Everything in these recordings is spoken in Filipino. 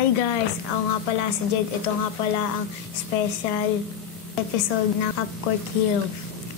Hi guys! Ako nga pala si Jed. Ito nga pala ang special episode ng Half Court Hero.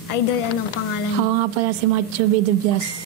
Idol, anong pangalan mo? Ako nga pala si Matthew B. Dubias.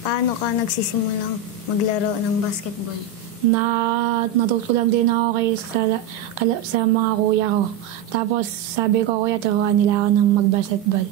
Paano ka nagsisimulang maglaro ng basketball? Natuto lang din ako sa mga kuya ko. Tapos sabi ko, kuya, turuan nila ako ng mag-basketball.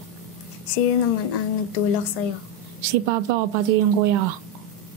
Sino naman ang nagtulak sa'yo? Si papa ko, pati yung kuya ko.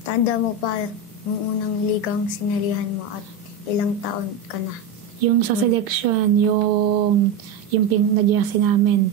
Tanda mo pa nung unang ligang sinalihan mo at ilang taon ka na? Yung sa selection, yung pink na jersey namin,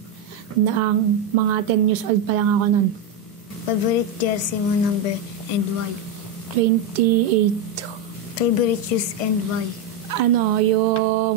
na ang mga 10 years old pa lang ako nun. Favorite jersey mo number and why? 28. Favorite shoes and why? Yung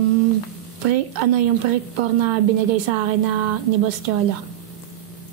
pre-4 na binigay sa akin ni Boss Cholo.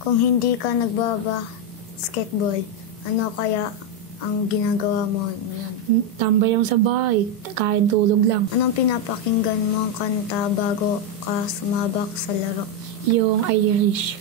Kung hindi ka nagbabasketball, ano kaya ang ginagawa mo ngayon? Tambay lang sa bahay, kain tulog lang. Anong pinapakinggan mo ang kanta bago ka sumabak sa laro? Yung Irish.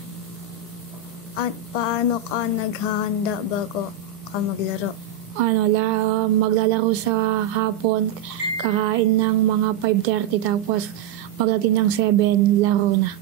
At paano ka naghahanda bago ka maglaro? Maglalaro sa hapon, kakain ng mga 5:30, tapos pagdating ng 7, laro na.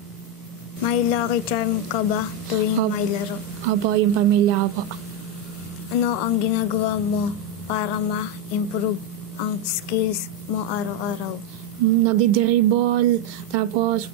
May lucky charm ka ba tuwing may laro? Opo, yung pamilya ko po. Ano ang ginagawa mo para ma-improve ang skills mo araw-araw? Nagdi-dribble, tapos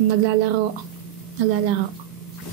naglalaro.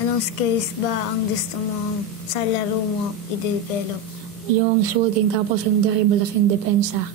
Anong skills ba ang gusto mo sa laro mo i-develop? Yung shooting, tapos yung dribble, tapos yung depensa.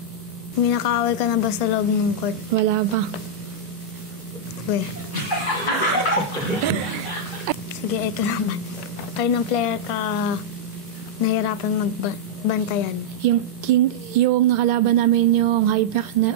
May nakaaway ka na ba sa loob ng court? Wala pa. Uy. Sige, ito naman. Kayo ng player ka nahirapan magbantayan? Yung nakalaban namin yung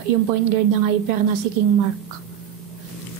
yung point guard ng hyper na si King Mark.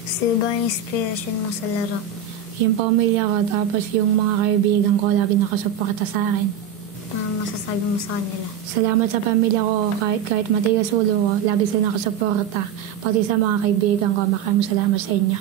Sino ba yung inspiration mo sa laro? Yung pamilya ko, tapos yung mga kaibigan ko, lagi nakasuporta sa akin. Ano masasabi mo sa kanila? Salamat sa pamilya ko, kahit matigas ulo ko, lagi sila nakasuporta. Pati sa mga kaibigan ko, maraming salamat sa inyo.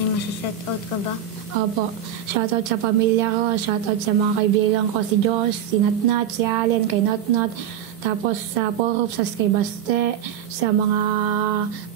May masya-shoutout ka ba? Opo, shoutout sa pamilya ko, shoutout sa mga kaibigan ko, si Josh, si Natnat, si Allen, kay Natnat, tapos sa Porup, sa Sky Baste, sa mga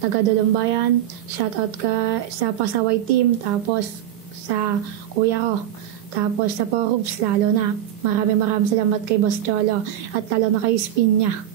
taga-Dulumbayan, shoutout ka sa Pasaway Team, tapos sa kuya ko, tapos sa Porups, lalo na. Maraming salamat kay Boss Cholo, at lalo na kay Spin niya.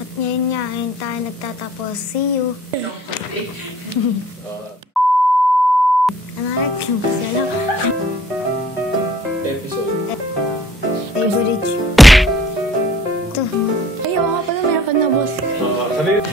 At ngayon tayo nagtatapos. See you! Episode. Favorite shoe. Ito. Ay, oo nga pala, meron na, boss. Sabi.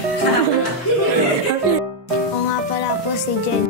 O nga pala po si Jed.